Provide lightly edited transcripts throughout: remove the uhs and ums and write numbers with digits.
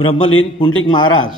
ब्रह्मलीन पुंडलिक महाराज,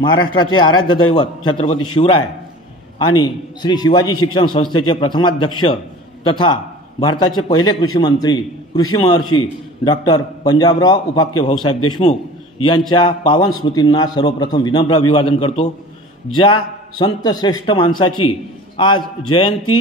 महाराष्ट्राचे आराध्य दैवत छत्रपती शिवराय आणि श्री शिवाजी शिक्षण संस्थेचे प्रथमाध्यक्ष तथा भारताचे पहिले कृषी मंत्री कृषी महर्षी डॉक्टर पंजाबराव उपाख्य भाऊसाहेब देशमुख यांच्या पावन स्मृतींना सर्वप्रथम विनम्र अभिवादन करतो। ज्या संत श्रेष्ठ माणसाची आज जयंती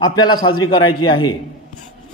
आपल्याला साजरी करायची आहे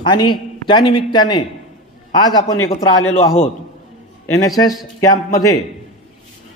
आणि त्यानिमित्ताने आज आपण एकत्र आलेलो आहोत। NSS कॅम्पमध्ये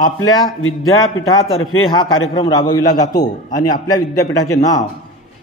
आपल्या विद्यापीठातर्फे हा कार्यक्रम राबविला जातो आणि आपल्या विद्यापीठाचे नाव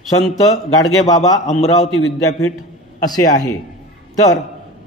संत गाडगेबाबा अमरावती विद्यापीठ असे आहे। तर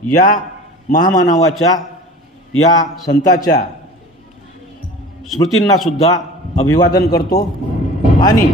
या महामानवाच्या या संताच्या स्मृतींना सुद्धा अभिवादन करतो आणि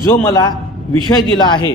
जो मला विषय दिला आहे,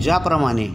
ज्याप्रमाणे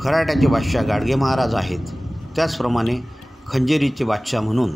खराट्याचे बादशाह गाडगे महाराज आहेत त्याचप्रमाणे खंजेरीचे बादशाह म्हणून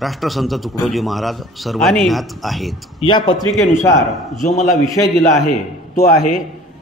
राष्ट्रसंत तुकडोजी महाराज सर्वज्ञात आहेत। या पत्रिकेनुसार जो मला विषय दिला आहे तो आहे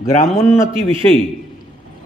ग्रामोन्नतीविषयी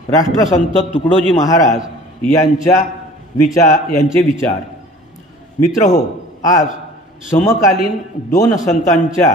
राष्ट्रसंत तुकडोजी महाराज यांचे विचार। मित्रहो, आज समकालीन दोन संतांच्या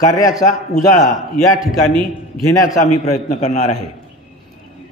कार्याचा उजाळा या ठिकाणी घेण्याचा मी प्रयत्न करणार आहे।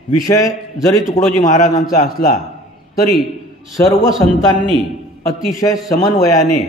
विषय जरी तुकडोजी महाराजांचा असला तरी सर्व संतांनी अतिशय समन्वयाने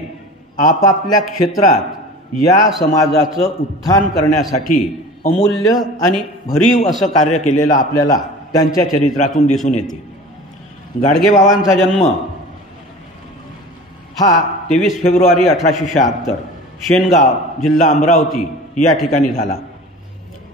आपापल्या क्षेत्रात या समाजाचं उत्थान करण्यासाठी अमूल्य आणि भरीव असं कार्य केलेलं आपल्याला त्यांच्या चरित्रातून दिसून येते। गाडगेबाबांचा जन्म हा 23 फेब्रुवारी 1876 शेनगाव जिल्हा अमरावती या ठिकाणी झाला।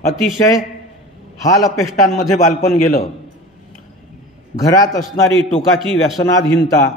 अतिशय हाल अपेष्टांमध्ये बालपण गेलं। घरात असणारी टोकाची व्यसनाधीनता,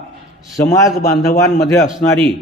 समाज बांधवांमध्ये असणारी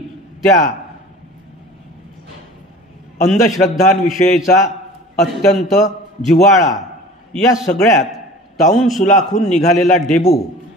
त्या अंधश्रद्धांविषयीचा अत्यंत जिव्हाळा, या सगळ्यात तावून सुलाखून निघालेला डेबू,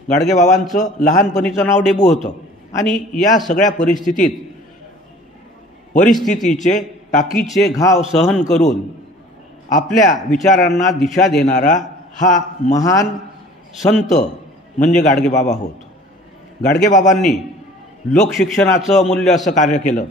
गाडगेबाबांचं लहानपणीचं नाव डेबू होतं आणि या सगळ्या परिस्थितीचे टाकीचे घाव सहन करून आपल्या विचारांना दिशा देणारा हा महान संत म्हणजे गाडगेबाबा होत। गाडगेबाबांनी लोकशिक्षणाचं अमूल्य असं कार्य केलं।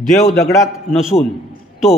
देव दगडात नसून तो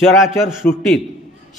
चराचर सृष्टीत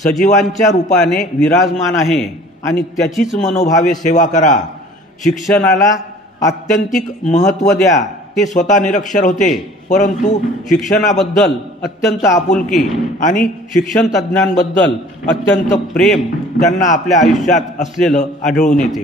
सजीवांच्या रूपाने विराजमान आहे आणि त्याचीच मनोभावे सेवा करा। शिक्षणाला आत्यंतिक महत्त्व द्या। ते स्वतः निरक्षर होते, परंतु शिक्षणाबद्दल अत्यंत आपुलकी आणि शिक्षण तज्ज्ञांबद्दल अत्यंत प्रेम त्यांना आपल्या आयुष्यात असलेलं आढळून येते।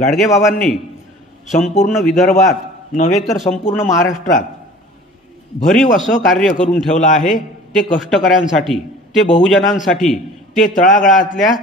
गाडगेबाबांनी संपूर्ण विदर्भात नव्हे तर संपूर्ण महाराष्ट्रात भरीव असं कार्य करून ठेवलं आहे। ते कष्टकऱ्यांसाठी, ते बहुजनांसाठी, ते तळागाळातल्या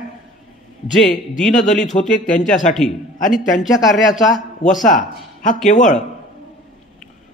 जे दीनदलित होते त्यांच्यासाठी, आणि त्यांच्या कार्याचा वसा हा केवळ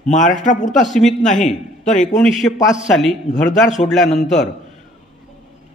महाराष्ट्रापुरता सीमित नाही, तर 1905 साली घरदार सोडल्यानंतर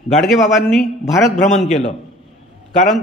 गाडगेबाबांनी भारत भ्रमण केलं। कारण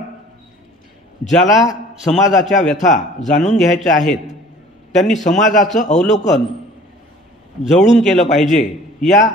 ज्याला समाजाच्या व्यथा जाणून घ्यायच्या आहेत त्यांनी समाजाचं अवलोकन जवळून केलं पाहिजे या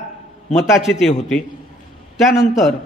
मताचे ते होते। त्यानंतर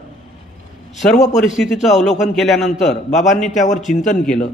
सर्व परिस्थितीचं अवलोकन केल्यानंतर बाबांनी त्यावर चिंतन केलं।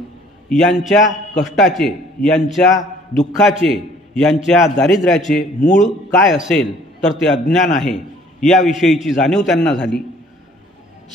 यांच्या कष्टाचे, यांच्या दुःखाचे, यांच्या दारिद्र्याचे मूळ काय असेल तर ते अज्ञान आहे याविषयीची जाणीव त्यांना झाली।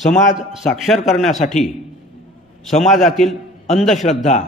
समाज साक्षर करण्यासाठी, समाजातील अंधश्रद्धा,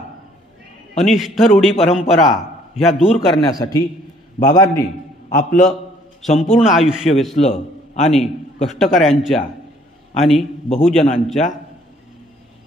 अनिष्ठ रूढी परंपरा ह्या दूर करण्यासाठी बाबांनी आपलं संपूर्ण आयुष्य वेचलं आणि कष्टकऱ्यांच्या आणि बहुजनांच्या,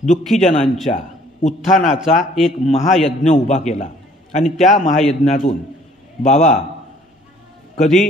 दुःखीजनांच्या उत्थानाचा एक महायज्ञ उभा केला। आणि त्या महायज्ञातून बाबा कधी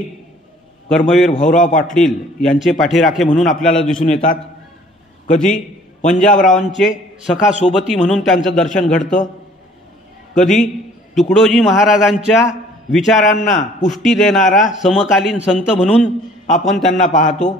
कर्मवीर भाऊराव पाटील यांचे पाठीराखे म्हणून आपल्याला दिसून येतात, कधी पंजाबरावांचे सखा सोबती म्हणून त्यांचं दर्शन घडतं, कधी तुकडोजी महाराजांच्या विचारांना पुष्टी देणारा समकालीन संत म्हणून आपण त्यांना पाहतो।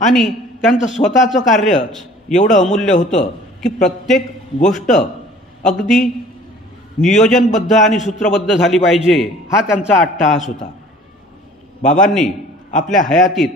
आणि त्यांचं स्वतःचं कार्यच एवढं अमूल्य होतं की प्रत्येक गोष्ट अगदी नियोजनबद्ध आणि सूत्रबद्ध झाली पाहिजे हा त्यांचा अट्टहास होता। बाबांनी आपल्या हयातीत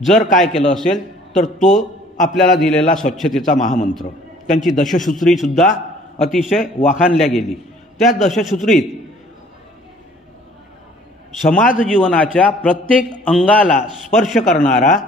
जर काय केलं असेल तर तो आपल्याला दिलेला स्वच्छतेचा महामंत्र। त्यांची दशसूत्रीसुद्धा अतिशय वाखाणल्या गेली. त्या दशसूत्रीत समाज जीवनाच्या प्रत्येक अंगाला स्पर्श करणारा,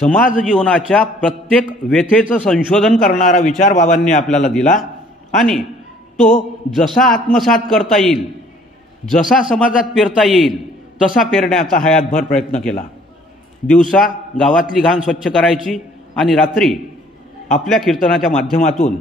समाज जीवनाच्या प्रत्येक व्यथेचं संशोधन करणारा विचार बाबांनी आपल्याला दिला आणि तो जसा आत्मसात करता येईल, जसा समाजात पेरता येईल तसा पेरण्याचा हयातभर प्रयत्न केला. दिवसा गावातली घाण स्वच्छ करायची आणि रात्री आपल्या कीर्तनाच्या माध्यमातून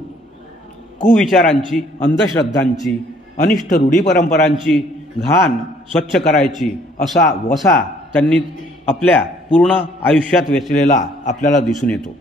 कुविचारांची, अंधश्रद्धांची, अनिष्ट रूढी परंपरांची घाण स्वच्छ करायची असा वसा त्यांनी आपल्या पूर्ण आयुष्यात वेचलेला आपल्याला दिसून येतो.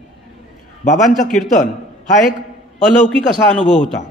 बाबांचं कीर्तन हा एक अलौकिक असा अनुभव होता.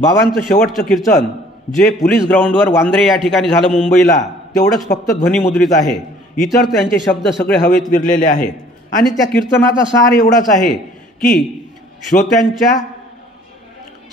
बाबांचं शेवटचं कीर्तन जे पोलीस ग्राउंडवर वांद्रे या ठिकाणी झालं मुंबईला, तेवढंच फक्त ध्वनिमुद्रित आहे. इतर त्यांचे शब्द सगळे हवेत विरलेले आहेत. आणि त्या कीर्तनाचा सार एवढाच आहे की श्रोत्यांच्या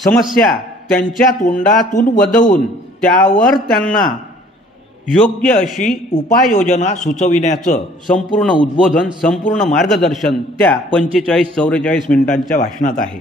समस्या त्यांच्या तोंडातून वदवून त्यावर त्यांना योग्य अशी उपाययोजना सुचविण्याचं संपूर्ण उद्बोधन, संपूर्ण मार्गदर्शन त्या 45-44 मिनिटांच्या भाषणात आहे,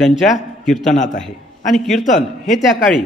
त्यांच्या कीर्तनात आहे. आणि कीर्तन हे त्या काळी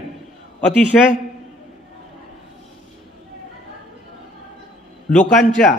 अतिशय लोकांच्या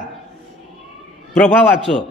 प्रभावाचं,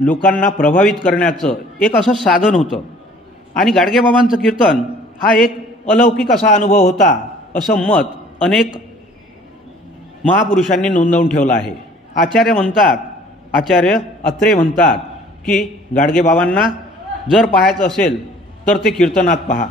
लोकांना प्रभावित करण्याचं एक असं साधन होतं. आणि गाडगेबाबांचं कीर्तन हा एक अलौकिक असा अनुभव होता असं मत अनेक महापुरुषांनी नोंदवून ठेवलं आहे. आचार्य अत्रे म्हणतात की गाडगेबाबांना जर पाहायचं असेल तर ते कीर्तनात पहा.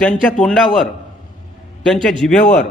त्यांच्या तोंडावर, त्यांच्या जिभेवर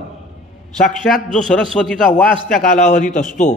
साक्षात जो सरस्वतीचा वास त्या कालावधीत असतो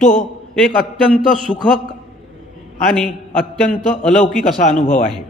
तो एक अत्यंत सुखक आणि अत्यंत अलौकिक असा अनुभव आहे.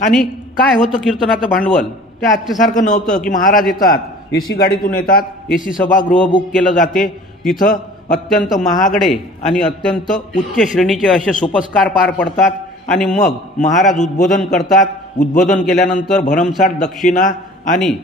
आणि काय होतं कीर्तनाचं भांडवल? ते आजच्यासारखं नव्हतं की महाराज येतात, AC गाडीतून येतात, AC सभागृह बुक केलं जाते, तिथं अत्यंत महागडे आणि अत्यंत उच्च श्रेणीचे असे सोपस्कार पार पडतात आणि मग महाराज उद्बोधन करतात. उद्बोधन केल्यानंतर भरमसाठ दक्षिणा आणि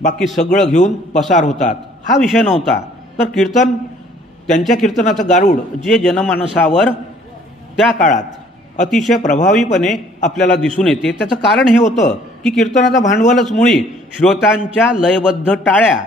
बाकी सगळं घेऊन पसार होतात. हा विषय नव्हता. तर कीर्तन, त्यांच्या कीर्तनाचं गारुड जे जनमानसावर त्या काळात अतिशय प्रभावीपणे आपल्याला दिसून येते, त्याचं कारण हे होतं की कीर्तनाचा भांडवलच मुळी श्रोत्यांच्या लयबद्ध टाळ्या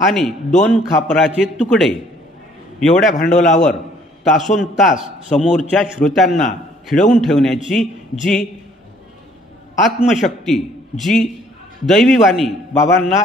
आणि 2 खापराचे तुकडे एवढ्या भांडवलावर तासोन तास समोरच्या श्रोत्यांना खिळवून ठेवण्याची जी आत्मशक्ती, जी दैवीवाणी बाबांना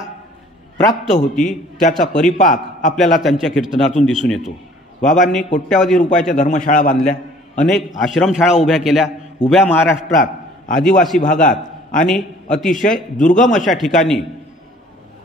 प्राप्त होती, त्याचा परिपाक आपल्याला त्यांच्या कीर्तनातून दिसून येतो. बाबांनी कोट्यावधी रुपयाच्या धर्मशाळा बांधल्या, अनेक आश्रमशाळा उभ्या केल्या. उभ्या महाराष्ट्रात आदिवासी भागात आणि अतिशय दुर्गम अशा ठिकाणी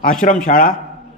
आश्रमशाळा,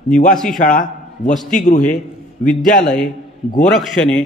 निवासी शाळा, वसतिगृहे, विद्यालये, गोरक्षणे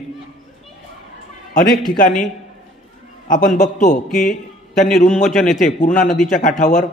अनेक ठिकाणी आपण बघतो की त्यांनी ऋन्मोचन येथे पूर्णा नदीच्या काठावर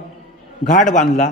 घाट बांधला.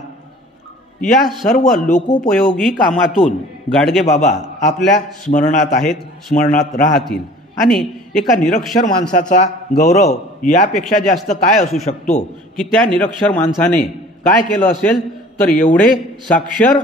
या सर्व लोकोपयोगी कामातून गाडगेबाबा आपल्या स्मरणात आहेत, स्मरणात राहतील. आणि एका निरक्षर माणसाचा गौरव यापेक्षा जास्त काय असू शकतो की त्या निरक्षर माणसाने काय केलं असेल तर एवढे साक्षर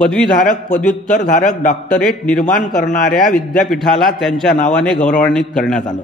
पदवीधारक, पदव्युत्तरधारक, डॉक्टरेट निर्माण करणाऱ्या विद्यापीठाला त्यांच्या नावाने गौरवान्वित करण्यात आलं.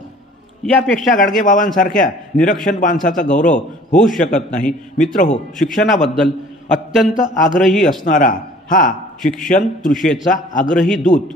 यापेक्षा गाडगेबाबांसारख्या निरक्षर माणसाचा गौरव होऊच शकत नाही. मित्रहो, शिक्षणाबद्दल अत्यंत आग्रही असणारा हा शिक्षण तृषेचा आग्रही दूत,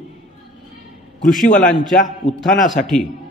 कृषीवलांच्या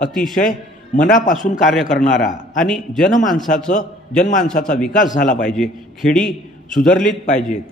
अतिशय मनापासून कार्य करणारा आणि जनमानसाचा विकास झाला पाहिजे, खेडी सुधारलीत पाहिजेत,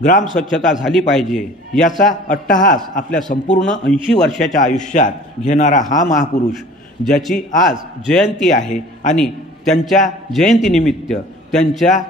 ग्राम स्वच्छता झाली पाहिजे याचा अट्टहास आपल्या संपूर्ण 80 वर्षाच्या आयुष्यात घेणारा हा महापुरुष, ज्याची आज जयंती आहे आणि त्यांच्या जयंतीनिमित्त त्यांच्या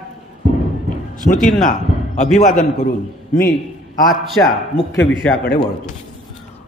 स्मृतींना अभिवादन करून मी आजच्या मुख्य विषयाकडे वळतो.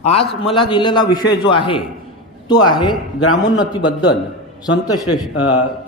आज मला दिलेला विषय जो आहे तो आहे ग्रामोन्नतीबद्दल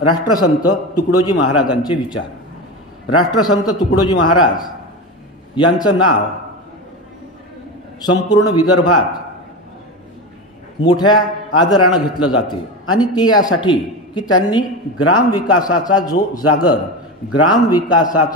राष्ट्रसंत तुकडोजी महाराजांचे विचार. राष्ट्रसंत तुकडोजी महाराज यांचं नाव संपूर्ण विदर्भात मोठ्या आदरानं घेतलं जाते आणि ते यासाठी की त्यांनी ग्रामविकासाचा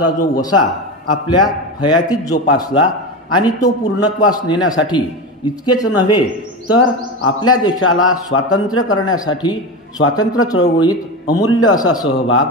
जो वसा आपल्या हयातीत जोपासला आणि तो पूर्णत्वास नेण्यासाठी इतकेच नव्हे तर आपल्या देशाला स्वातंत्र्य करण्यासाठी स्वातंत्र्य चळवळीत अमूल्य असा सहभाग,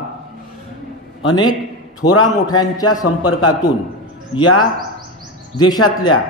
अनेक थोरा मोठ्यांच्या संपर्कातून या देशातल्या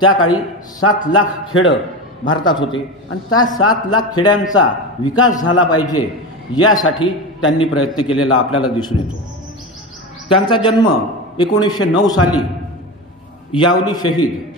त्या काळी 7 लाख खेडं भारतात होते आणि त्या 7 लाख खेड्यांचा विकास झाला पाहिजे यासाठी त्यांनी प्रयत्न केलेला आपल्याला दिसून येतो. त्यांचा जन्म 1909 साली यावली शहीद,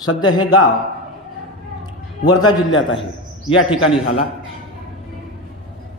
सध्या हे गाव वर्धा जिल्ह्यात आहे, या ठिकाणी झाला.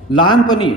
लहानपणी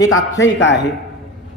एक आख्यायिका आहे,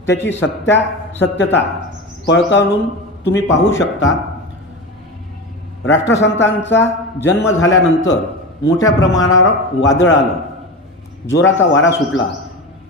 त्याची सत्यता पडताळून तुम्ही पाहू शकता. राष्ट्रसंतांचा जन्म झाल्यानंतर मोठ्या प्रमाणावर वादळ आलं, जोराचा वारा सुटला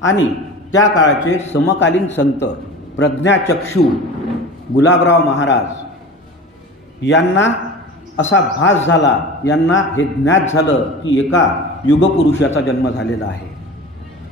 आणि त्या काळाचे समकालीन संत प्रज्ञाचक्षू गुलाबराव महाराज यांना असा भास झाला, यांना हे ज्ञात झालं की एका युगपुरुषाचा जन्म झालेला आहे.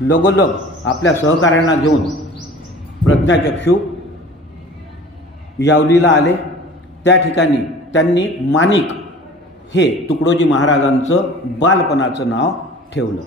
लगोलग आपल्या सहकाऱ्यांना घेऊन प्रज्ञाचक्षू यावलीला आले. त्या ठिकाणी त्यांनी माणिक हे तुकडोजी महाराजांचं बालपणाचं नाव ठेवलं.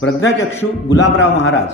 प्रज्ञाचक्षू गुलाबराव महाराज,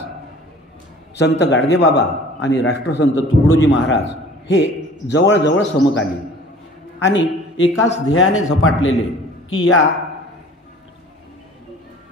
संत गाडगेबाबा आणि राष्ट्रसंत तुकडोजी महाराज हे जवळजवळ समकालीन आणि एकाच ध्येयाने झपाटलेले की या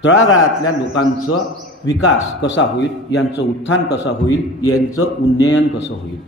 तळागाळातल्या लोकांचं विकास कसा होईल, यांचं उत्थान कसं होईल, यांचं उन्नयन कसं होईल.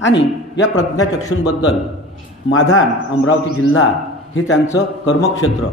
आणि या प्रज्ञाचक्षूंबद्दल माधान, अमरावती जिल्हा हे त्यांचं कर्मक्षेत्र.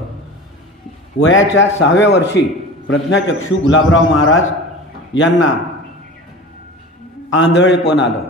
वयाच्या 6व्या वर्षी प्रज्ञाचक्षू गुलाबराव महाराज यांना आंधळेपण आलं.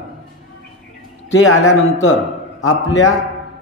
ते आल्यानंतर आपल्या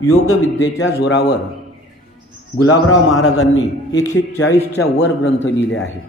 योगविद्येच्या जोरावर गुलाबराव महाराजांनी 140च्या वर ग्रंथ लिहिले आहेत.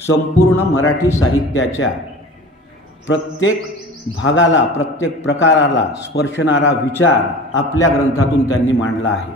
संपूर्ण मराठी साहित्याच्या प्रत्येक भागाला, प्रत्येक प्रकाराला स्पर्शणारा विचार आपल्या ग्रंथातून त्यांनी मांडला आहे.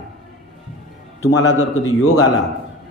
तुम्हाला जर कधी योग आला,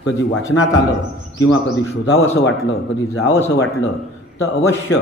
कधी वाचनात आलं किंवा कधी शोधावंसं वाटलं, कधी जावंसं वाटलं तर अवश्य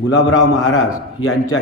गुलाबराव महाराज यांच्या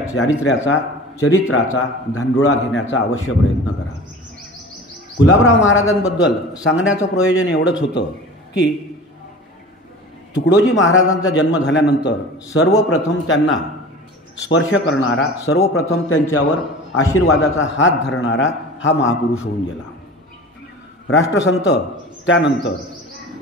चरित्राचा धांडोळा घेण्याचा अवश्य प्रयत्न करा. गुलाबराव महाराजांबद्दल सांगण्याचं प्रयोजन एवढंच होतं की तुकडोजी महाराजांचा जन्म झाल्यानंतर सर्वप्रथम त्यांना स्पर्श करणारा, सर्वप्रथम त्यांच्यावर आशीर्वादाचा हात धरणारा हा महापुरुष होऊन गेला. राष्ट्रसंत त्यानंतर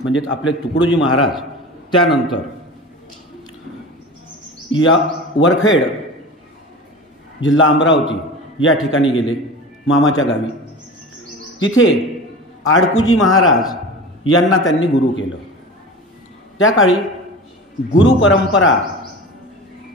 म्हणजेच आपले तुकडोजी महाराज त्यानंतर या वरखेड जिल्हा अमरावती या ठिकाणी गेले, मामाच्या गावी. तिथे आडकुजी महाराज यांना त्यांनी गुरु केलं. त्या काळी गुरु परंपरा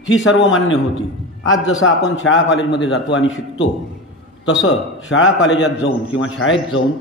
ही सर्वमान्य होती. आज जसं आपण शाळा कॉलेजमध्ये जातो आणि शिकतो तसं शाळा कॉलेजात जाऊन किंवा शाळेत जाऊन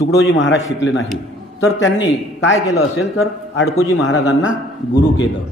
तुकडोजी महाराज शिकले नाही. तर त्यांनी काय केलं असेल तर आडकोजी महाराजांना गुरु केलं.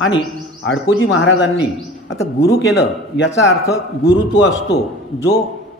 आणि आडकोजी महाराजांनी आता गुरु केलं याचा अर्थ गुरुत्व असतो जो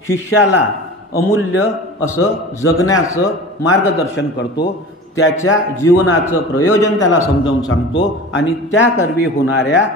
शिष्याला अमूल्य असं जगण्याचं मार्गदर्शन करतो, त्याच्या जीवनाचं प्रयोजन त्याला समजावून सांगतो आणि त्याकरवी होणाऱ्या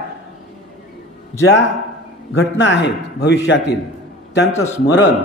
ज्या घटना आहेत भविष्यातील त्यांचं स्मरण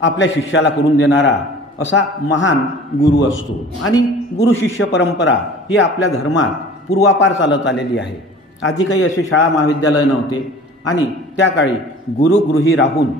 आपल्या शिष्याला करून देणारा असा महान गुरु असतो. आणि गुरु शिष्य परंपरा ही आपल्या धर्मात पूर्वापार चालत आलेली आहे. आधी काही असे शाळा महाविद्यालय नव्हते आणि त्या काळी गुरुगृही राहून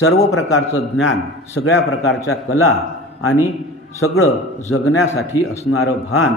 सर्व प्रकारचं ज्ञान, सगळ्या प्रकारच्या कला आणि सगळं जगण्यासाठी असणारं भान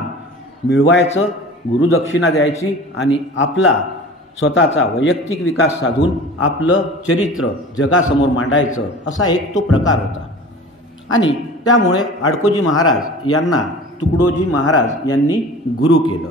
मिळवायचं, गुरुदक्षिणा द्यायची आणि आपला स्वतःचा वैयक्तिक विकास साधून आपलं चरित्र जगासमोर मांडायचं, असा एक तो प्रकार होता. आणि त्यामुळे आडकोजी महाराज यांना तुकडोजी महाराज यांनी गुरु केलं.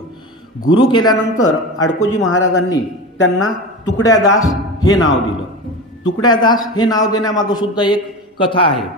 गुरु केल्यानंतर आडकोजी महाराजांनी त्यांना तुकड्यादास हे नाव दिलं. तुकड्यादास हे नाव देण्यामागं सुद्धा एक कथा आहे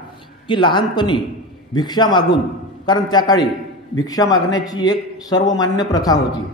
की लहानपणी भिक्षा मागून, कारण त्या काळी भिक्षा मागण्याची एक सर्वमान्य प्रथा होती.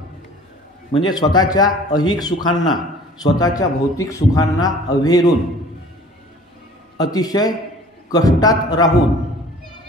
म्हणजे स्वतःच्या ऐहिक सुखांना, स्वतःच्या भौतिक सुखांना अव्हेरून अतिशय कष्टात राहून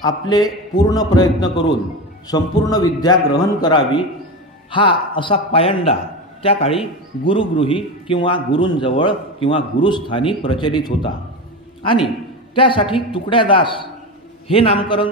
आपले पूर्ण प्रयत्न करून संपूर्ण विद्या ग्रहण करावी, हा असा पायंडा त्या काळी गुरुगृही किंवा गुरूंजवळ किंवा गुरुस्थानी प्रचलित होता. आणि त्यासाठी तुकड्यादास हे नामकरण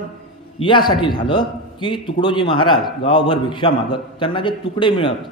यासाठी झालं की तुकडोजी महाराज गावभर भिक्षा मागत, त्यांना जे तुकडे मिळत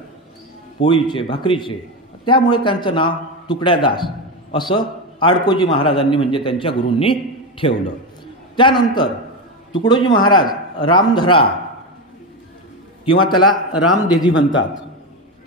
पोळीचे भाकरीचे, त्यामुळे त्यांचं नाव तुकड्यादास असं आडकोजी महाराजांनी म्हणजे त्यांच्या गुरूंनी ठेवलं. त्यानंतर तुकडोजी महाराज रामधरा किंवा त्याला रामदेधी म्हणतात,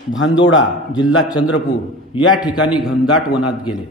भांदोडा जिल्हा चंद्रपूर या ठिकाणी घनदाट वनात गेले.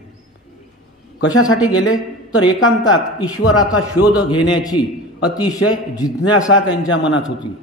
कशासाठी गेले तर एकांतात ईश्वराचा शोध घेण्याची अतिशय जिज्ञासा त्यांच्या मनात होती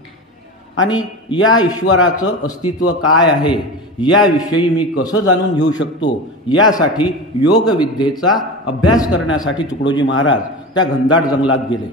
आणि या ईश्वराचं अस्तित्व काय आहे याविषयी मी कसं जाणून घेऊ शकतो यासाठी योगविद्येचा अभ्यास करण्यासाठी तुकडोजी महाराज त्या घनदाट जंगलात गेले.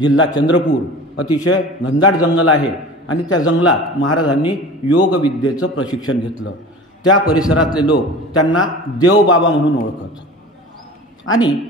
जिल्हा चंद्रपूर अतिशय घनदाट जंगल आहे आणि त्या जंगलात महाराजांनी योगविद्येचं प्रशिक्षण घेतलं. त्या परिसरातले लोक त्यांना देवबाबा म्हणून ओळखत. आणि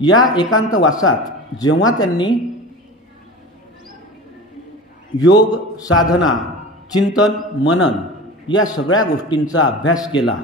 या एकांतवासात जेव्हा त्यांनी योग साधना चिंतन मनन या सगळ्या गोष्टींचा अभ्यास केला,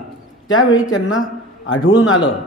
त्यावेळी त्यांना आढळून आलं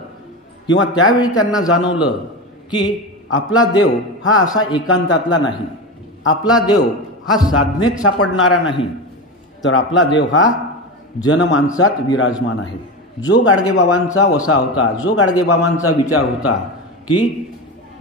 किंवा त्यावेळी त्यांना जाणवलं की आपला देव हा असा एकांतातला नाही, आपला देव हा साधनेत सापडणारा नाही, तर आपला देव हा जनमानसात विराजमान आहे. जो गाडगेबाबांचा वसा होता, जो गाडगेबाबांचा विचार होता की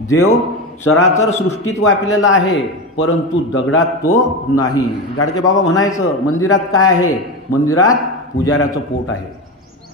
देव चराचर सृष्टीत व्यापलेला आहे परंतु दगडात तो नाही. गाडगेबाबा म्हणायचं मंदिरात काय आहे, मंदिरात पुजाऱ्याचं पोट आहे.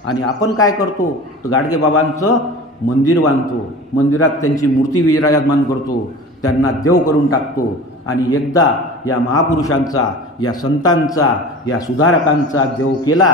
आणि आपण काय करतो तर गाडगेबाबांचं मंदिर बांधतो, मंदिरात त्यांची मूर्ती विराजमान करतो, त्यांना देव करून टाकतो. आणि एकदा या महापुरुषांचा, या संतांचा, या सुधारकांचा देव केला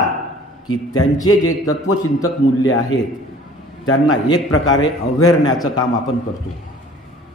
की त्यांचे जे तत्वचिंतक मूल्य आहेत त्यांना एक प्रकारे अवहेरण्याचं काम आपण करतो.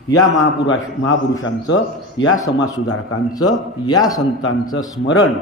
या महापुरुषांचं, या समाजसुधारकांचं, या संतांचं स्मरण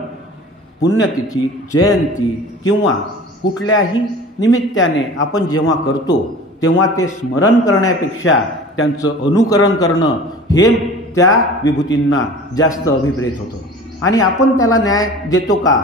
पुण्यतिथी, जयंती किंवा कुठल्याही निमित्ताने आपण जेव्हा करतो तेव्हा ते स्मरण करण्यापेक्षा त्यांचं अनुकरण करणं हे त्या विभूतींना जास्त अभिप्रेत होतं. आणि आपण त्याला न्याय देतो का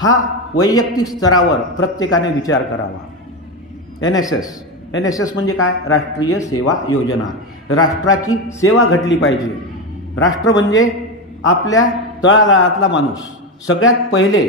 हा वैयक्तिक स्तरावर प्रत्येकाने विचार करावा. NSS म्हणजे काय, राष्ट्रीय सेवा योजना. राष्ट्राची सेवा घडली पाहिजे. राष्ट्र म्हणजे आपल्या तळागाळातला माणूस. सगळ्यात पहिले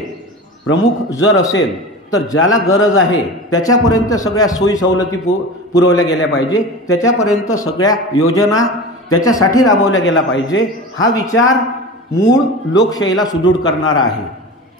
प्रमुख जर असेल तर ज्याला गरज आहे त्याच्यापर्यंत सगळ्या सोयी सवलती पुरवल्या गेल्या पाहिजे, त्याच्यापर्यंत सगळ्या योजना त्याच्यासाठी राबवल्या गेल्या पाहिजे. हा विचार मूळ लोकशाहीला सुदृढ करणारा आहे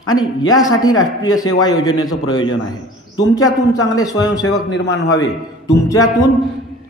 आणि यासाठी राष्ट्रीय सेवा योजनेचं प्रयोजन आहे. तुमच्यातून चांगले स्वयंसेवक निर्माण व्हावे, तुमच्यातून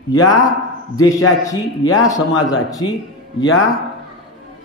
या देशाची, या समाजाची, या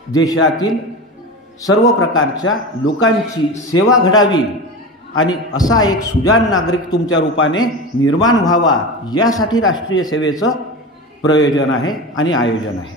देशातील सर्व प्रकारच्या लोकांची सेवा घडावी आणि असा एक सुजाण नागरिक तुमच्या रूपाने निर्माण व्हावा, यासाठी राष्ट्रीय सेवेचं प्रयोजन आहे आणि आयोजन आहे.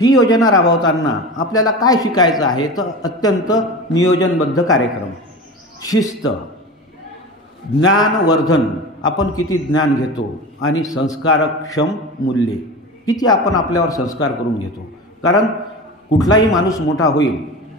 ही योजना राबवताना आपल्याला काय शिकायचं आहे तर अत्यंत नियोजनबद्ध कार्यक्रम, शिस्त, ज्ञानवर्धन, आपण किती ज्ञान घेतो आणि संस्कारक्षम मूल्ये किती आपण आपल्यावर संस्कार करून घेतो. कारण कुठलाही माणूस मोठा होईल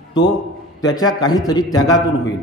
तो त्याच्या काहीतरी त्यागातून होईल,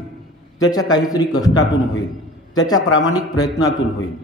त्याच्या काहीतरी कष्टातून होईल, त्याच्या प्रामाणिक प्रयत्नातून होईल.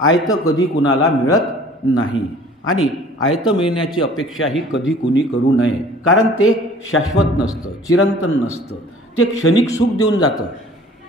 आयतं कधी कुणाला मिळत नाही आणि आयतं मिळण्याची अपेक्षाही कधी कुणी करू नये. कारण ते शाश्वत नसतं, चिरंतन नसतं, ते क्षणिक सुख देऊन जातं.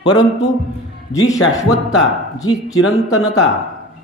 परंतु जी शाश्वतता, जी चिरंतनता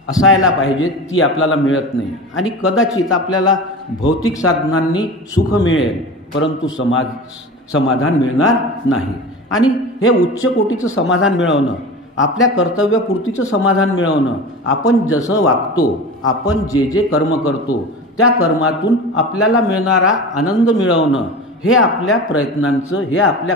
असायला पाहिजे ती आपल्याला मिळत नाही. आणि कदाचित आपल्याला भौतिक साधनांनी सुख मिळेल परंतु समाधान मिळणार नाही. आणि हे उच्च कोटीचं समाधान मिळवणं, आपल्या कर्तव्यपूर्तीचं समाधान मिळवणं, आपण जसं वागतो, आपण जे जे कर्म करतो त्या कर्मातून आपल्याला मिळणारा आनंद मिळवणं हे आपल्या प्रयत्नांचं, हे आपल्या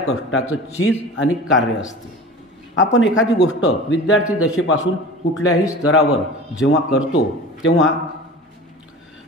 कष्टाचं चीज आणि कार्य असते. आपण एखादी गोष्ट विद्यार्थी दशेपासून कुठल्याही स्तरावर जेव्हा करतो तेव्हा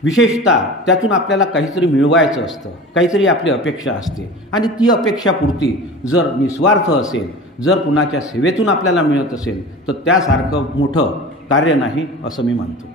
विशेषतः त्यातून आपल्याला काहीतरी मिळवायचं असतं, काहीतरी आपली अपेक्षा असते आणि ती अपेक्षापूर्ती जर निस्वार्थ असेल, जर कुणाच्या सेवेतून आपल्याला मिळत असेल तर त्यासारखं मोठं कार्य नाही असं मी मानतो.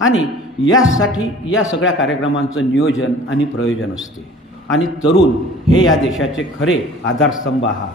आणि यासाठी या सगळ्या कार्यक्रमांचं नियोजन आणि प्रयोजन असते. आणि तरुण हे या देशाचे खरे आधारस्तंभ आहात.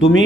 तुम्ही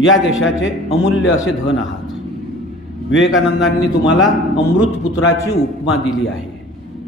या देशाचे अमूल्य असे धन आहात. विवेकानंदांनी तुम्हाला अमृतपुत्राची उपमा दिली आहे.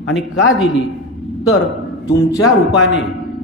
आणि का दिली तर तुमच्या रूपाने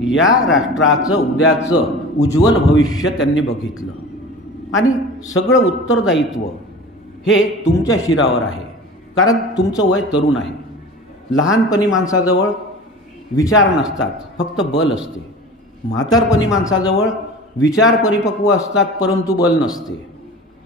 या राष्ट्राचं उद्याचं उज्ज्वल भविष्य त्यांनी बघितलं आणि सगळं उत्तरदायित्व हे तुमच्या शिरावर आहे. कारण तुमचं वय तरुण आहे. लहानपणी माणसाजवळ विचार नसतात, फक्त बल असते. म्हातारपणी माणसाजवळ विचार परिपक्व असतात, परंतु बल नसते.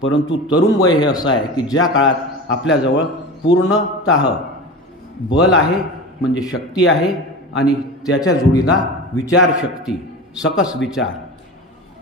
परंतु तरुण वय हे असं आहे की ज्या काळात आपल्याजवळ पूर्णतः बल आहे, म्हणजे शक्ती आहे, आणि त्याच्या जोडीला विचारशक्ती, सकस विचार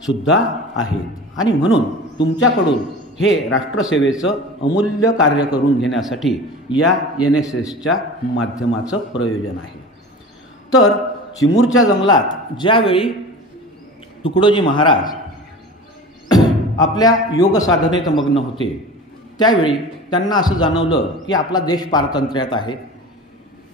सुद्धा आहेत. आणि म्हणून तुमच्याकडून हे राष्ट्रसेवेचं अमूल्य कार्य करून घेण्यासाठी या NSSच्या माध्यमाचं प्रयोजन आहे. तर चिमूरच्या जंगलात ज्यावेळी तुकडोजी महाराज आपल्या योग साधनेत मग्न होते, त्यावेळी त्यांना असं जाणवलं की आपला देश पारतंत्र्यात आहे.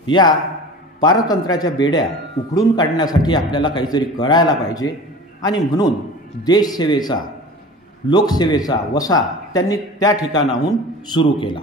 या पारतंत्र्याच्या बेड्या उखडून काढण्यासाठी आपल्याला काहीतरी करायला पाहिजे. आणि म्हणून देशसेवेचा, लोकसेवेचा वसा त्यांनी त्या ठिकाणाहून सुरू केला.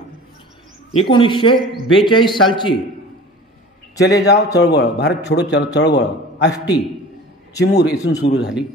1942 सालची चले जाव चळवळ, भारत छोडो चळवळ आष्टी चिमूर येथून सुरू झाली.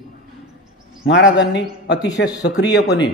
महाराजांनी अतिशय सक्रियपणे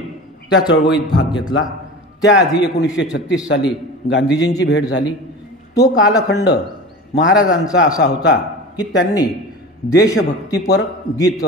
त्या चळवळीत भाग घेतला. त्याआधी 1936 साली गांधीजींची भेट झाली. तो कालखंड महाराजांचा असा होता की त्यांनी देशभक्तीपर गीत,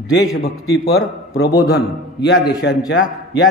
देशभक्तीपर प्रबोधन या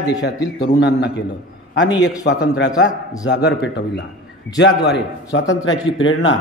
देशातील तरुणांना केलं आणि एक स्वातंत्र्याचा जागर पेटविला, ज्याद्वारे स्वातंत्र्याची प्रेरणा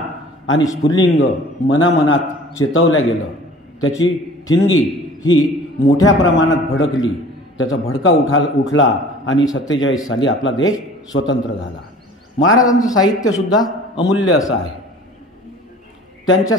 आणि स्फुल्लिंग मनामनात चेतवल्या गेलं. त्याची ठिणगी ही मोठ्या प्रमाणात भडकली, त्याचा भडका उठला आणि 47 साली आपला देश स्वतंत्र झाला. महाराजांचं साहित्यसुद्धा अमूल्य असं आहे. त्यांच्या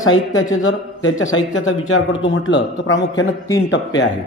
साहित्याचा विचार करतो म्हटलं तर प्रामुख्यानं 3 टप्पे आहेत.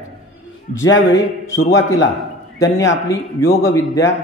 ज्यावेळी सुरुवातीला त्यांनी आपली योगविद्या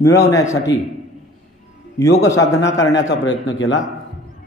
मिळवण्यासाठी योग साधना करण्याचा प्रयत्न केला,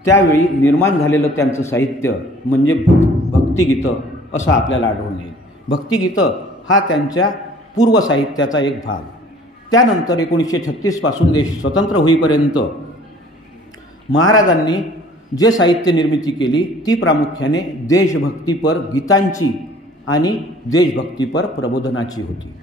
त्यावेळी निर्माण झालेलं त्यांचं साहित्य म्हणजे भक्तिगीतं असं आपल्याला आढळून येईल. भक्तिगीतं हा त्यांच्या पूर्व साहित्याचा एक भाग. त्यानंतर 1936 पासून देश स्वतंत्र होईपर्यंत महाराजांनी जे साहित्य निर्मिती केली ती प्रामुख्याने देशभक्तीपर गीतांची आणि देशभक्तीपर प्रबोधनाची होती.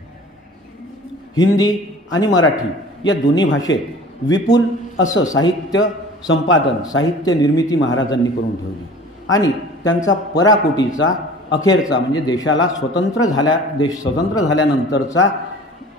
हिंदी आणि मराठी या दोन्ही भाषेत विपुल असं साहित्य संपादन, साहित्य निर्मिती महाराजांनी करून ठेवली. आणि त्यांचा पराकोटीचा अखेरचा म्हणजे देश स्वतंत्र झाल्यानंतरचा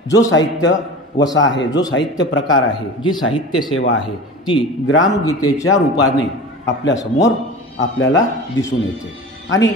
जो साहित्य वसा आहे, जो साहित्य प्रकार आहे, जी साहित्य सेवा आहे, ती ग्रामगीतेच्या रूपाने आपल्यासमोर आपल्याला दिसून येते. आणि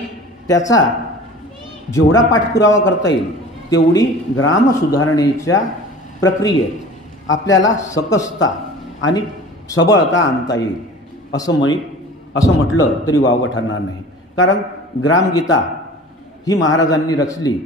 त्याचा जेवढा पाठपुरावा करता येईल तेवढी ग्राम सुधारणेच्या प्रक्रियेत आपल्याला सकसता आणि सबळता आणता येईल असं म्हटलं तरी वावगं ठरणार नाही. कारण ग्रामगीता ही महाराजांनी रचली.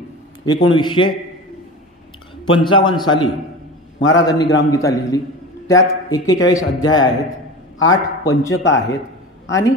1955 साली महाराजांनी ग्रामगीता लिहिली. त्यात 41 अध्याय आहेत, 8 पंचका आहेत आणि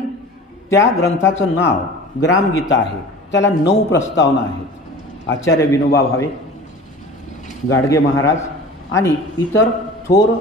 त्या ग्रंथाचं नाव ग्रामगीता आहे. त्याला 9 प्रस्तावना आहेत. आचार्य विनोबा भावे, गाडगे महाराज आणि इतर थोर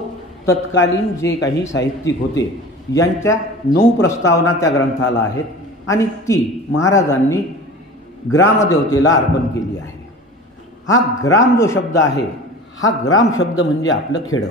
तत्कालीन जे काही साहित्यिक होते यांच्या 9 प्रस्तावना त्या ग्रंथाला आहेत आणि ती महाराजांनी ग्रामदेवतेला अर्पण केली आहे. हा ग्राम जो शब्द आहे, हा ग्राम शब्द म्हणजे आपलं खेडं.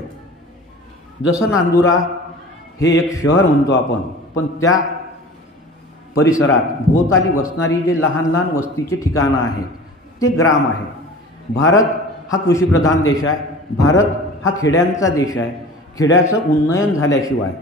जसं नांदुरा हे एक शहर म्हणतो आपण, पण त्या परिसरात भोवताली वसणारी जे लहान लहान वस्तीचे ठिकाणं आहेत ते ग्राम आहे. भारत हा कृषीप्रधान देश आहे. भारत हा खेड्यांचा देश आहे. खेड्याचं उन्नयन झाल्याशिवाय,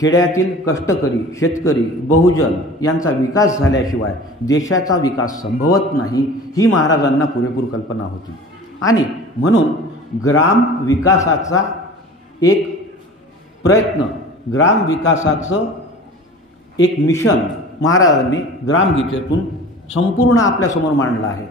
खेड्यातील कष्टकरी, शेतकरी, बहुजन यांचा विकास झाल्याशिवाय देशाचा विकास संभवत नाही, ही महाराजांना पुरेपूर कल्पना होती. आणि म्हणून ग्राम विकासाचा एक प्रयत्न, ग्राम विकासाचं एक मिशन महाराजांनी ग्रामगीतेतून संपूर्ण आपल्यासमोर मांडलं आहे.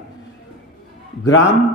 ग्राम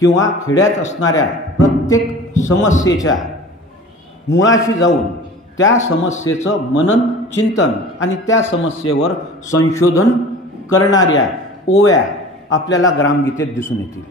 किंवा खेड्यात असणाऱ्या प्रत्येक समस्येच्या मुळाशी जाऊन त्या समस्येचं मनन चिंतन आणि त्या समस्येवर संशोधन करणाऱ्या ओव्या आपल्याला ग्रामगीतेत दिसून येतील.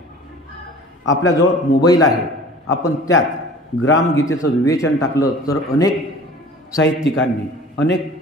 आपल्याजवळ मोबाईल आहे आपण त्यात ग्रामगीतेचं विवेचन टाकलं तर अनेक साहित्यिकांनी, अनेक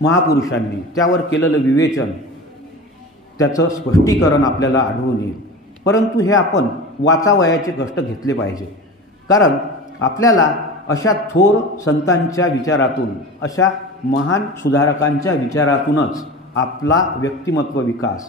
महापुरुषांनी त्यावर केलेलं विवेचन, त्याचं स्पष्टीकरण आपल्याला आढळून येईल. परंतु हे आपण वाचावयाचे कष्ट घेतले पाहिजे, कारण आपल्याला अशा थोर संतांच्या विचारातून, अशा महान सुधारकांच्या विचारातूनच आपला व्यक्तिमत्व विकास,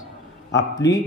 आपली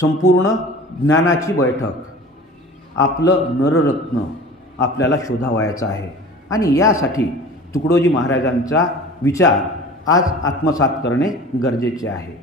संपूर्ण ज्ञानाची बैठक, आपलं नररत्न आपल्याला शोधावयाचं आहे. आणि यासाठी तुकडोजी महाराजांचा विचार आज आत्मसात करणे गरजेचे आहे.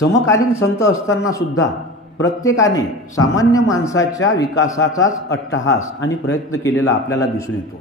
समकालीन संत असताना सुद्धा प्रत्येकाने सामान्य माणसाच्या विकासाचाच अट्टहास आणि प्रयत्न केलेला आपल्याला दिसून येतो.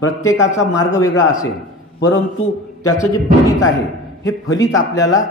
प्रत्येकाचा मार्ग वेगळा असेल, परंतु त्याचं जे फलित आहे, हे फलित आपल्याला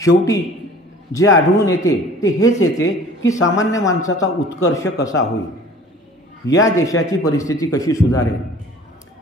शेवटी जे आढळून येते ते हेच येते की सामान्य माणसाचा उत्कर्ष कसा होईल, या देशाची परिस्थिती कशी सुधारेल,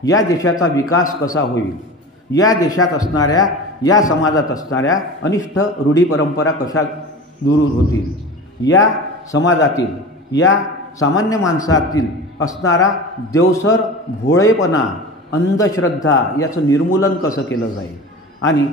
या देशाचा विकास कसा होईल, या देशात असणाऱ्या, या समाजात असणाऱ्या अनिष्ट रूढी परंपरा कशा दूर होतील, या समाजातील, या सामान्य माणसातील असणारा देवसर भोळेपणा, अंधश्रद्धा याचं निर्मूलन कसं केलं जाईल आणि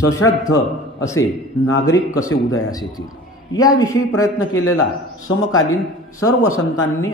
सश्रद्ध असे नागरिक कसे उदयास येतील, याविषयी प्रयत्न केलेला समकालीन सर्व संतांनी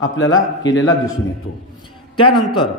आपल्याला केलेला दिसून येतो. त्यानंतर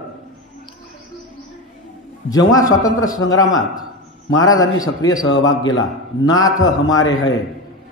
जेव्हा स्वातंत्र्य संग्रामात महाराजांनी सक्रिय सहभाग केला, नाथ हमारे है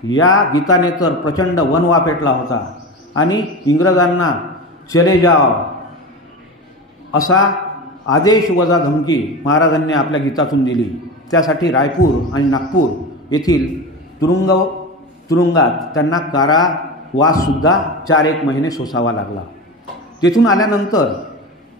या गीताने तर प्रचंड वणवा पेटला होता आणि इंग्रजांना चले जाओ असा आदेश वजा धमकी महाराजांनी आपल्या गीतातून दिली. त्यासाठी रायपूर आणि नागपूर येथील तुरुंगात त्यांना कारावाससुद्धा 4-1 महिने सोसावा लागला. तेथून आल्यानंतर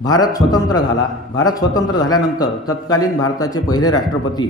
भारत स्वतंत्र झाला. भारत स्वतंत्र झाल्यानंतर तत्कालीन भारताचे पहिले राष्ट्रपती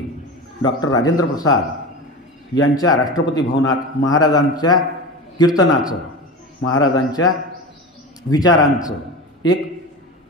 डॉक्टर राजेंद्र प्रसाद यांच्या राष्ट्रपती भवनात महाराजांच्या कीर्तनाचं, महाराजांच्या विचारांचं एक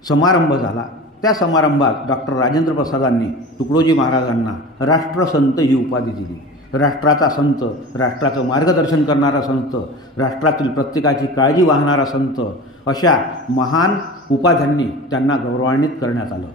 समारंभ झाला. त्या समारंभात डॉक्टर राजेंद्र प्रसादांनी तुकडोजी महाराजांना राष्ट्रसंत ही उपाधी दिली. राष्ट्राचा संत, राष्ट्राचं मार्गदर्शन करणारा संत, राष्ट्रातील प्रत्येकाची काळजी वाहणारा संत, अशा महान उपाध्यांनी त्यांना गौरवान्वित करण्यात आलं.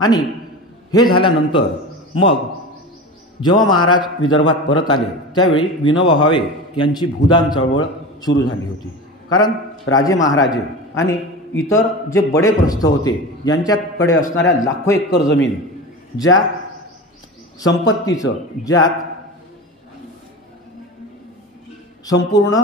आणि हे झाल्यानंतर मग जेव्हा महाराज विदर्भात परत आले त्यावेळी विनोबा भावे यांची भूदान चळवळ सुरू झाली होती. कारण राजे महाराजे आणि इतर जे बडे प्रस्थ होते यांच्याकडे असणाऱ्या लाखो एकर जमीन, ज्या संपत्तीचं, ज्यात संपूर्ण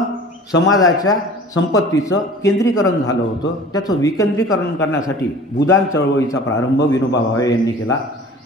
समाजाच्या संपत्तीचं केंद्रीकरण झालं होतं, त्याचं विकेंद्रीकरण करण्यासाठी भूदान चळवळीचा प्रारंभ विनोबा भावे यांनी केला.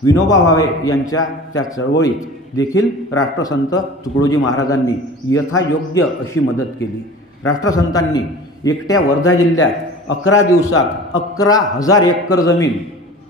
विनोबा भावे यांच्या त्या चळवळीत देखील राष्ट्रसंत तुकडोजी महाराजांनी यथायोग्य अशी मदत केली. राष्ट्रसंतांनी एकट्या वर्धा जिल्ह्यात 11 दिवसात 11,000 एकर जमीन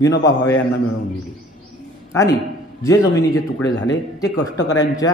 विनोबा भावे यांना मिळवून दिली. आणि जे जमिनीचे तुकडे झाले ते कष्टकऱ्यांच्या,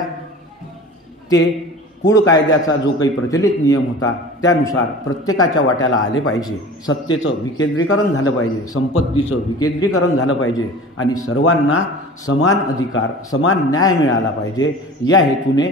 ते कुळ कायद्याचा जो काही प्रचलित नियम होता त्यानुसार प्रत्येकाच्या वाट्याला आले पाहिजे, सत्तेचं विकेंद्रीकरण झालं पाहिजे, संपत्तीचं विकेंद्रीकरण झालं पाहिजे आणि सर्वांना समान अधिकार, समान न्याय मिळाला पाहिजे, या हेतूने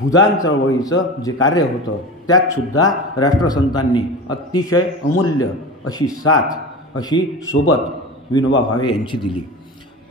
भूदान चळवळीचं जे कार्य होतं त्यातसुद्धा राष्ट्रसंतांनी अतिशय अमूल्य अशी साथ, अशी सोबत विनोबा भावे यांची दिली.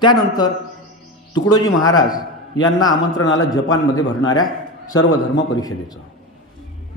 त्यानंतर तुकडोजी महाराज यांना आमंत्रण आलं जपानमध्ये भरणाऱ्या सर्व धर्म परिषदेचं.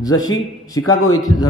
जशी शिकागो येथील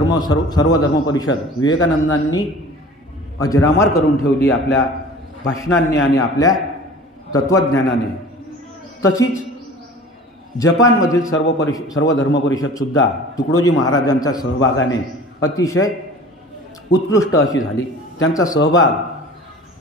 सर्व धर्म परिषद विवेकानंदांनी अजरामर करून ठेवली आपल्या भाषणांनी आणि आपल्या तत्त्वज्ञानाने, तशीच जपानमधील सर्व धर्म परिषदसुद्धा तुकडोजी महाराजांच्या सहभागाने अतिशय उत्कृष्ट अशी झाली. त्यांचा सहभाग,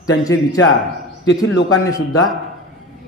त्यांचे विचार तेथील लोकांनीसुद्धा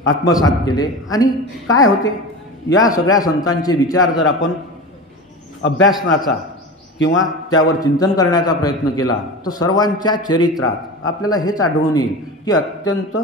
आत्मसात केले. आणि काय होते, या सगळ्या संतांचे विचार जर आपण अभ्यासनाचा किंवा त्यावर चिंतन करण्याचा प्रयत्न केला तर सर्वांच्या चरित्रात आपल्याला हेच आढळून येईल की अत्यंत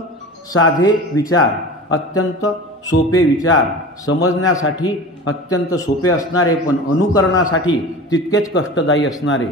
साधे विचार, अत्यंत सोपे विचार, समजण्यासाठी अत्यंत सोपे असणारे पण अनुकरणासाठी तितकेच कष्टदायी असणारे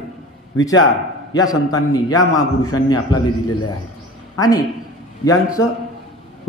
विचार या संतांनी, या महापुरुषांनी आपल्याला दिलेले आहेत. आणि यांचं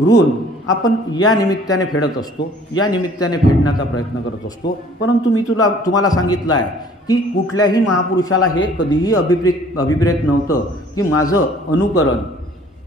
ऋण आपण या निमित्ताने फेडत असतो, या निमित्ताने फेडण्याचा प्रयत्न करत असतो. परंतु मी तुम्हाला सांगितलं आहे की कुठल्याही महापुरुषाला हे कधीही अभिप्रेत नव्हतं की माझं अनुकरण,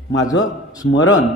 माझं स्मरण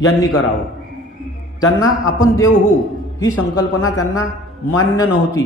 यांनी करावं. त्यांना आपण देव होऊ ही संकल्पना त्यांना मान्य नव्हती.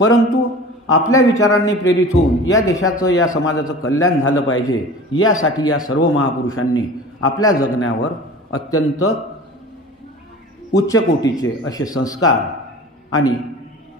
परंतु आपल्या विचारांनी प्रेरित होऊन या देशाचं, या समाजाचं कल्याण झालं पाहिजे यासाठी या सर्व महापुरुषांनी आपल्या जगण्यावर अत्यंत उच्च कोटीचे असे संस्कार आणि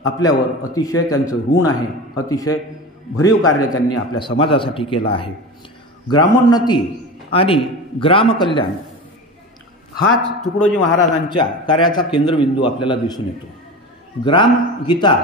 आपल्यावर अतिशय त्यांचं ऋण आहे, अतिशय भरीव कार्य त्यांनी आपल्या समाजासाठी केलं आहे. ग्रामोन्नती आणि ग्रामकल्याण हाच तुकडोजी महाराजांच्या कार्याचा केंद्रबिंदू आपल्याला दिसून येतो. ग्रामगीता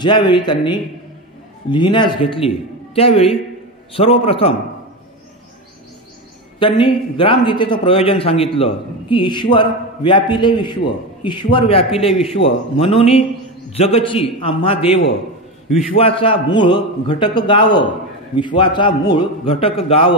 ज्यावेळी त्यांनी लिहिण्यास घेतली त्यावेळी सर्वप्रथम त्यांनी ग्रामगीतेचं प्रयोजन सांगितलं की ईश्वर व्यापिले विश्व, ईश्वर व्यापिले विश्व म्हणून जगची आम्हा देव, विश्वाचा मूळ घटक गाव, विश्वाचा मूळ घटक गाव,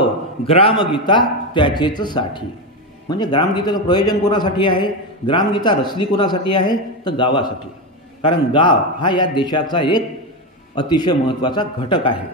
ग्रामगीता त्याचेच साठी. म्हणजे ग्रामगीतेचं प्रयोजन कोणासाठी आहे? ग्रामगीता रचली कोणासाठी आहे? तर गावासाठी. कारण गाव हा या देशाचा एक अतिशय महत्त्वाचा घटक आहे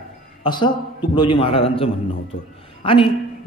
असं तुकडोजी महाराजांचं म्हणणं होतं. आणि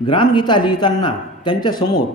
ग्रामगीता लिहिताना त्यांच्यासमोर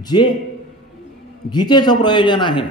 जे गीतेचं प्रयोजन आहे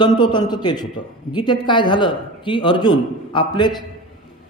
तंतोतंत तेच होतं. गीतेत काय झालं की अर्जुन आपलेच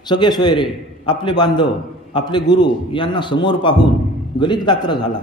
सगळे सोयरे, आपले बांधव, आपले गुरु यांना समोर पाहून गलित गात्र झाला.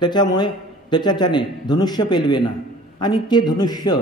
त्याच्यामुळे त्याच्याने धनुष्य पेलवेना आणि ते धनुष्य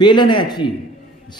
पेलण्याची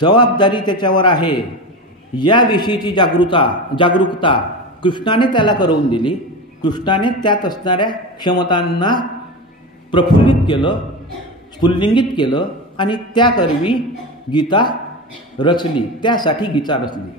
जबाबदारी त्याच्यावर आहे याविषयीची जागरूकता कृष्णाने त्याला करवून दिली. कृष्णाने त्यात असणाऱ्या क्षमतांना प्रफुल्लित केलं, स्फुल्लिंगित केलं आणि त्याकरवी गीता रचली, त्यासाठी गीता रचली.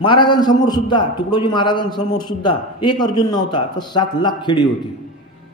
महाराजांसमोर सुद्धा, तुकडोजी महाराजांसमोर सुद्धा एक अर्जुन नव्हता तर 7 लाख खेडी होती.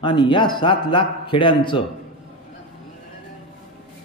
आणि या 7 लाख खेड्यांचं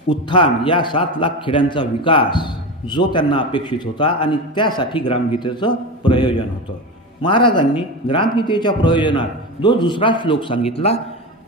उत्थान, या 7 लाख खेड्यांचा विकास जो त्यांना अपेक्षित होता आणि त्यासाठी ग्रामगीतेचं प्रयोजन होतं. महाराजांनी ग्रामगीतेच्या प्रयोजनात जो दुसरा श्लोक सांगितला,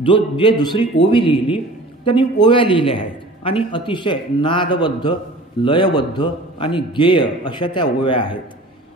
जे दुसरी ओवी लिहिली, त्यांनी ओव्या लिहिल्या आहेत आणि अतिशय नादबद्ध, लयबद्ध आणि गेय अशा त्या ओव्या आहेत.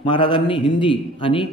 महाराजांनी हिंदी आणि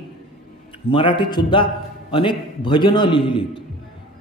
मराठीतसुद्धा अनेक भजनं लिहिलीत.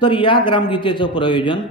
तर या ग्रामगीतेचं प्रयोजन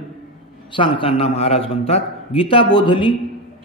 सांगताना महाराज म्हणतात, गीता बोधली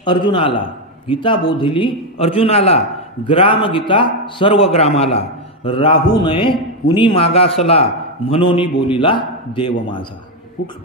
अर्जुनाला, गीता बोधली अर्जुनाला, ग्रामगीता सर्व ग्रामाला, राहू नये कुणी मागासला, म्हणून बोलिला देव माझा.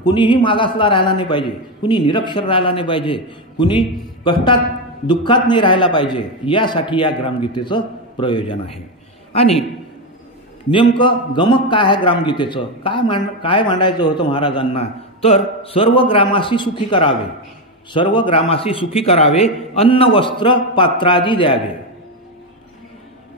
कुणीही मागासला राहायला नाही पाहिजे, कुणी निरक्षर राहायला नाही पाहिजे, कुणी कष्टात दुःखात नाही राहायला पाहिजे, यासाठी या ग्रामगीतेचं प्रयोजन आहे. आणि नेमकं गमक काय आहे ग्रामगीतेचं? काय मांडायचं होतं महाराजांना? तर सर्व ग्रामासी सुखी करावे, सर्व ग्रामासी सुखी करावे, अन्न वस्त्र पात्रादी द्यावे,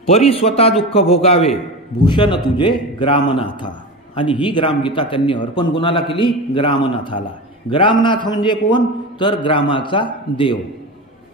परी स्वतः दुःख भोगावे, भूषण तुझे ग्रामनाथा. आणि ही ग्रामगीता त्यांनी अर्पण कुणाला केली? ग्रामनाथाला. ग्रामनाथ म्हणजे कोण? तर ग्रामाचा देव.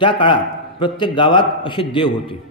त्या काळात प्रत्येक गावात असे देव होते,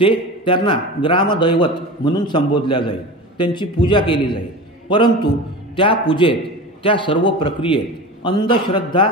ते त्यांना ग्रामदैवत म्हणून संबोधल्या जाईल, त्यांची पूजा केली जाईल. परंतु त्या पूजेत, त्या सर्व प्रक्रियेत अंधश्रद्धा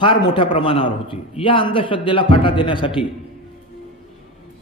फार मोठ्या प्रमाणावर होती. या अंधश्रद्धेला फाटा देण्यासाठी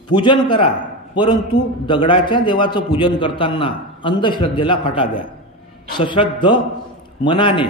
पूजन करा, परंतु दगडाच्या देवाचं पूजन करताना अंधश्रद्धेला फाटा द्या. सश्रद्ध मनाने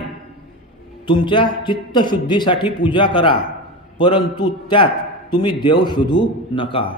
तुमच्या चित्तशुद्धीसाठी पूजा करा, परंतु त्यात तुम्ही देव शोधू नका.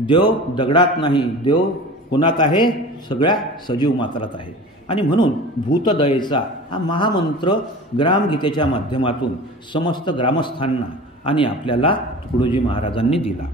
देव दगडात नाही, देव कोणात आहे? सगळ्या सजीव मात्रात आहे. आणि म्हणून भूतदयेचा हा महामंत्र ग्रामगीतेच्या माध्यमातून समस्त ग्रामस्थांना आणि आपल्याला तुकडोजी महाराजांनी दिला.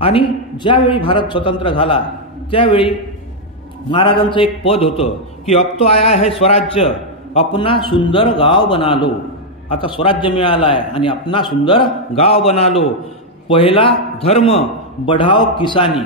आणि ज्यावेळी भारत स्वतंत्र झाला त्यावेळी महाराजांचं एक पद होतं की अब तो आया है स्वराज्य, अपना सुंदर गाव बनालो. आता स्वराज्य मिळालं आहे आणि अपना सुंदर गाव बनालो. पहिला धर्म बढाव किसानी.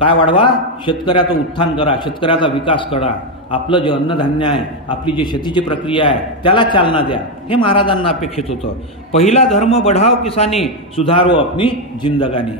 काय वाढवा? शेतकऱ्याचं उत्थान करा, शेतकऱ्याचा विकास करा, आपलं जे अन्नधान्य आहे, आपली जी शेतीची प्रक्रिया आहे त्याला चालना द्या, हे महाराजांना अपेक्षित होतं. पहिला धर्म बढाव किसानी, सुधारो अपनी जिंदगानी.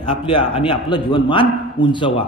आपलं जीवनमान उंचवा,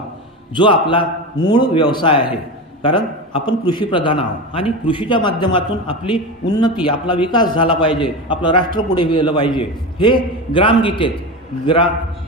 जो आपला मूळ व्यवसाय आहे. कारण आपण कृषीप्रधान आहोत आणि कृषीच्या माध्यमातून आपली उन्नती, आपला विकास झाला पाहिजे, आपलं राष्ट्र पुढे गेलं पाहिजे, हे ग्रामगीतेत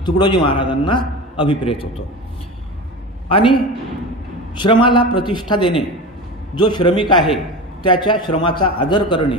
तुकडोजी महाराजांना अभिप्रेत होतं. आणि श्रमाला प्रतिष्ठा देणे, जो श्रमिक आहे त्याच्या श्रमाचा आदर करणे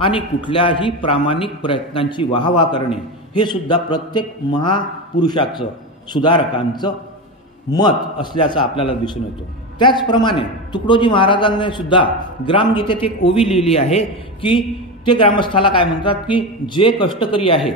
आणि कुठल्याही प्रामाणिक प्रयत्नांची वाहवा करणे, हे सुद्धा प्रत्येक महापुरुषाचं, सुधारकांचं मत असल्याचं आपल्याला दिसून येतो. त्याचप्रमाणे तुकडोजी महाराजांनी सुद्धा ग्रामगीतेत एक ओवी लिहिली आहे की ते ग्रामस्थाला काय म्हणतात की जे कष्टकरी आहेत,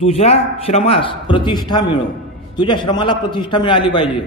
तुझ्या श्रमास प्रतिष्ठा मिळो, तुझ्या श्रमाला प्रतिष्ठा मिळाली पाहिजे,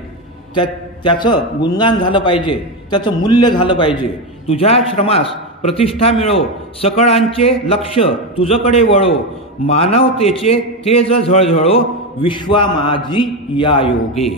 त्याचं गुणगान झालं पाहिजे, त्याचं मूल्य झालं पाहिजे. तुझ्या श्रमास प्रतिष्ठा मिळो, सकळांचे लक्ष तुझकडे वळो, मानवतेचे तेज झळझळो, विश्वा माझी या योगे.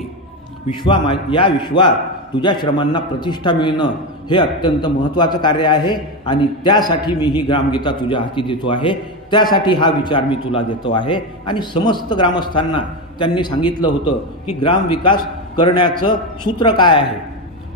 या विश्वात तुझ्या श्रमांना प्रतिष्ठा मिळणं हे अत्यंत महत्त्वाचं कार्य आहे आणि त्यासाठी मी ही ग्रामगीता तुझ्या हाती देतो आहे, त्यासाठी हा विचार मी तुला देतो आहे. आणि समस्त ग्रामस्थांना त्यांनी सांगितलं होतं की ग्रामविकास करण्याचं सूत्र काय आहे,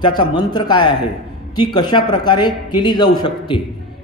त्याचा मंत्र काय आहे, ती कशा प्रकारे केली जाऊ शकते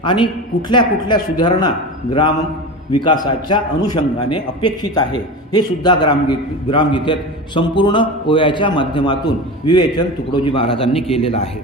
आणि कुठल्या कुठल्या सुधारणा ग्राम विकासाच्या अनुषंगाने अपेक्षित आहे, हे सुद्धा ग्रामगीतेत संपूर्ण ओव्याच्या माध्यमातून विवेचन तुकडोजी महाराजांनी केलेलं आहे.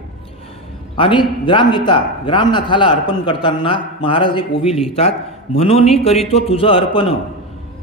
आणि ग्रामगीता ग्रामनाथाला अर्पण करताना महाराज एक ओवी लिहितात, म्हणून करीतो तुझं अर्पण,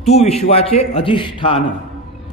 तू विश्वाचे अधिष्ठान.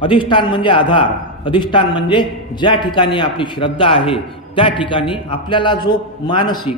अधिष्ठान म्हणजे आधार, अधिष्ठान म्हणजे ज्या ठिकाणी आपली श्रद्धा आहे त्या ठिकाणी आपल्याला जो मानसिक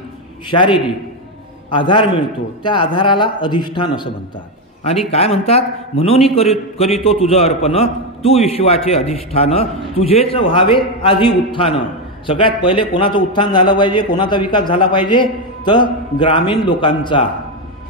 शारीरिक आधार मिळतो त्या आधाराला अधिष्ठान असं म्हणतात. आणि काय म्हणतात, म्हणून करीतो तुझं अर्पण, तू विश्वाचे अधिष्ठान, तुझेच व्हावे आधी उत्थान. सगळ्यात पहिले कोणाचं उत्थान झालं पाहिजे, कोणाचा विकास झाला पाहिजे, तर ग्रामीण लोकांचा,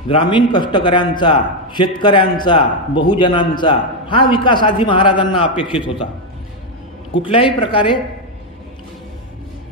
ग्रामीण कष्टकऱ्यांचा, शेतकऱ्यांचा, बहुजनांचा हा विकास आधी महाराजांना अपेक्षित होता. कुठल्याही प्रकारे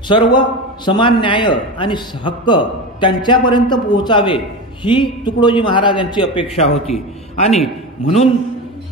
सर्व समान न्याय आणि हक्क त्यांच्यापर्यंत पोहोचावे ही तुकडोजी महाराजांची अपेक्षा होती. आणि म्हणून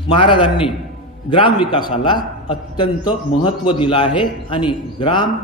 महाराजांनी ग्रामविकासाला अत्यंत महत्त्व दिलं आहे आणि ग्राम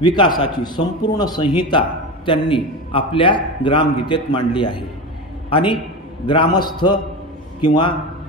विकासाची संपूर्ण संहिता त्यांनी आपल्या ग्रामगीतेत मांडली आहे. आणि ग्रामस्थ किंवा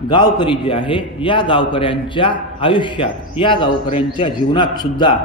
गावकरी जे आहे, या गावकऱ्यांच्या आयुष्यात, या गावकऱ्यांच्या जीवनात सुद्धा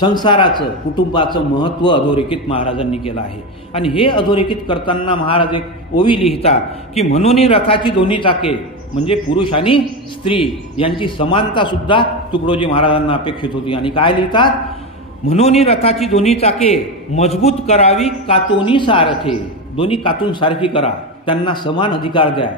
संसाराचं, कुटुंबाचं महत्त्व अधोरेखित महाराजांनी केलं आहे. आणि हे अधोरेखित करताना महाराज एक ओवी लिहितात की म्हणून रथाची दोन्ही चाके, म्हणजे पुरुष आणि स्त्री यांची समानता सुद्धा तुकडोजी महाराजांना अपेक्षित होती. आणि काय लिहितात, म्हणून रथाची दोन्ही चाके मजबूत करावी कातोनी सारथे. दोन्ही कातून सारखी करा, त्यांना समान अधिकार द्या.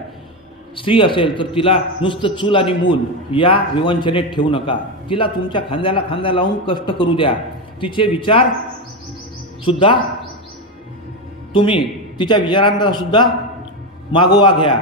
स्त्री असेल तर तिला नुसतं चूल आणि मूल या विवंचनेत ठेवू नका, तिला तुमच्या खांद्याला खांदा लावून कष्ट करू द्या. तिचे विचार सुद्धा तुम्ही, तिच्या विचारांना सुद्धा मागोवा घ्या.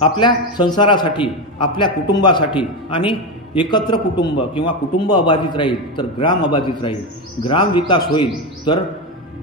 आपल्या संसारासाठी, आपल्या कुटुंबासाठी. आणि एकत्र कुटुंब किंवा कुटुंब अबाधित राहील तर ग्राम अबाधित राहील. ग्राम विकास होईल तर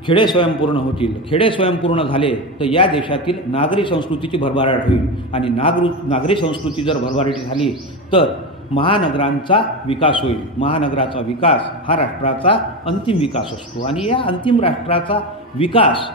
खेडे स्वयंपूर्ण होतील. खेडे स्वयंपूर्ण झाले तर या देशातील नागरी संस्कृतीची भरभराट होईल. आणि नागरी संस्कृती जर भरभराट झाली तर महानगरांचा विकास होईल. महानगराचा विकास हा राष्ट्राचा अंतिम विकास असतो. आणि या अंतिम राष्ट्राचा विकास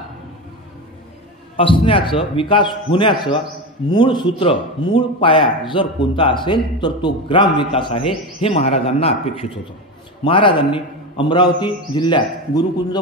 असण्याचं, विकास होण्याचं मूळ सूत्र, मूळ पाया जर कोणता असेल तर तो ग्रामविकास आहे, हे महाराजांना अपेक्षित होतं. महाराजांनी अमरावती जिल्ह्यात गुरुकुंज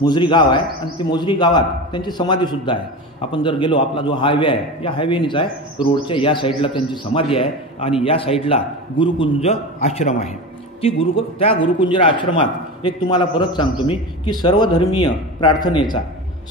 मोजरी गाव आहे आणि ते मोजरी गावात त्यांची समाधीसुद्धा आहे. आपण जर गेलो, आपला जो हायवे आहे या हायवेनीच आहे, रोडच्या या साईडला त्यांची समाधी आहे आणि या साईडला गुरुकुंज आश्रम आहे. त्या गुरुकुंज आश्रमात एक तुम्हाला परत सांगतो मी की सर्वधर्मीय प्रार्थनेचा,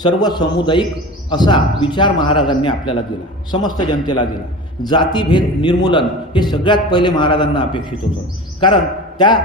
सर्व सामुदायिक असा विचार महाराजांनी आपल्याला दिला, समस्त जनतेला दिला. जातीभेद निर्मूलन हे सगळ्यात पहिले महाराजांना अपेक्षित होतं. कारण त्या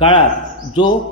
काळात जो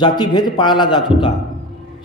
जातीभेद पाळला जात होता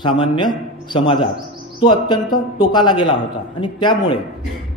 सामान्य समाजात, तो अत्यंत टोकाला गेला होता. आणि त्यामुळे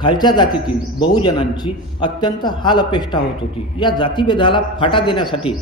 खालच्या जातीतील बहुजनांची अत्यंत हालअपेष्टा होत होती. या जातीभेदाला फाटा देण्यासाठी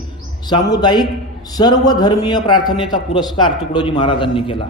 सामुदायिक सर्वधर्मीय प्रार्थनेचा पुरस्कार तुकडोजी महाराजांनी केला.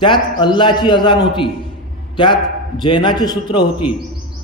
त्यात अल्लाची अजान होती, त्यात जैनाची सूत्र होती,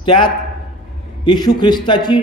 त्यात येशू ख्रिस्ताची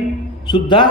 सुद्धा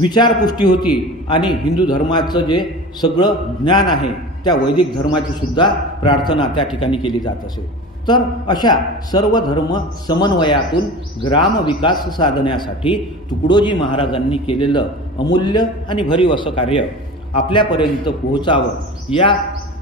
विचारपुष्टी होती आणि हिंदू धर्माचं जे सगळं ज्ञान आहे त्या वैदिक धर्माची सुद्धा प्रार्थना त्या ठिकाणी केली जात असे। तर अशा सर्व धर्म समन्वयातून ग्रामविकास साधण्यासाठी तुकडोजी महाराजांनी केलेलं अमूल्य आणि भरीव असं कार्य आपल्यापर्यंत पोहोचावं या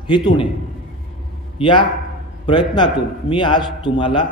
हेतूने, या प्रयत्नातून मी आज तुम्हाला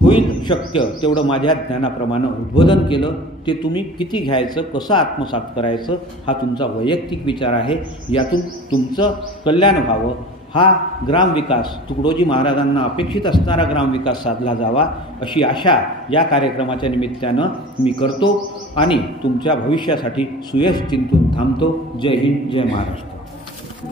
होईल शक्य तेवढं माझ्या ज्ञानाप्रमाणे उद्बोधन केलं। ते तुम्ही किती घ्यायचं, कसं आत्मसात करायचं हा तुमचा वैयक्तिक विचार आहे। यातून तुमचं कल्याण व्हावं, हा ग्रामविकास तुकडोजी महाराजांना अपेक्षित असणारा ग्रामविकास साधला जावा अशी आशा या कार्यक्रमाच्या निमित्तानं मी करतो आणि तुमच्या भविष्यासाठी सुयश चिंतून थांबतो। जय हिंद, जय महाराष्ट्र।